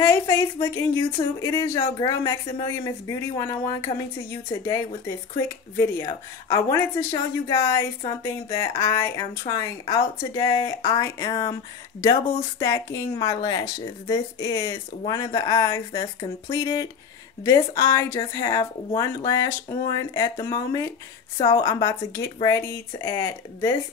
Hey Facebook and YouTube, it is your girl Maximilian Miss Beauty 101 coming to you today with this quick video. I wanted to show you guys something that I am trying out today. I am double stacking my lashes. This is one of the eyes that's completed. This eye just have one lash on at the moment, so I'm about to get ready to add this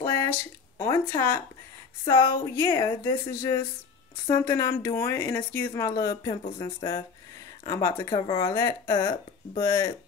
lash on top. So yeah, this is just something I'm doing, and excuse my little pimples and stuff. I'm about to cover all that up, but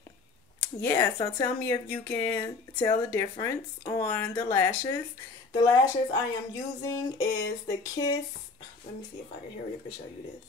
yeah, so tell me if you can tell the difference on the lashes. The lashes I am using is the Kiss. Let me see if I can hurry up and show you this.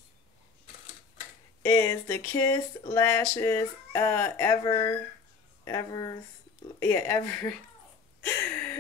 Is the Kiss Lashes ever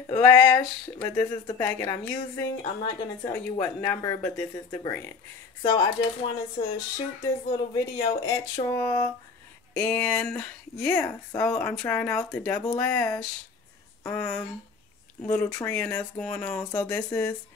lash, but this is the packet I'm using. I'm not going to tell you what number, but this is the brand. So I just wanted to shoot this little video at y'all, and yeah, so I'm trying out the double lash little trend that's going on. So this is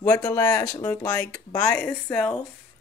what the lash looked like by itself,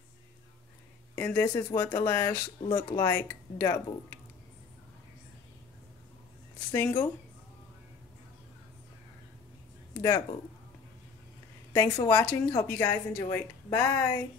and this is what the lash looked like doubled. Single, double. Thanks for watching. Hope you guys enjoyed. Bye.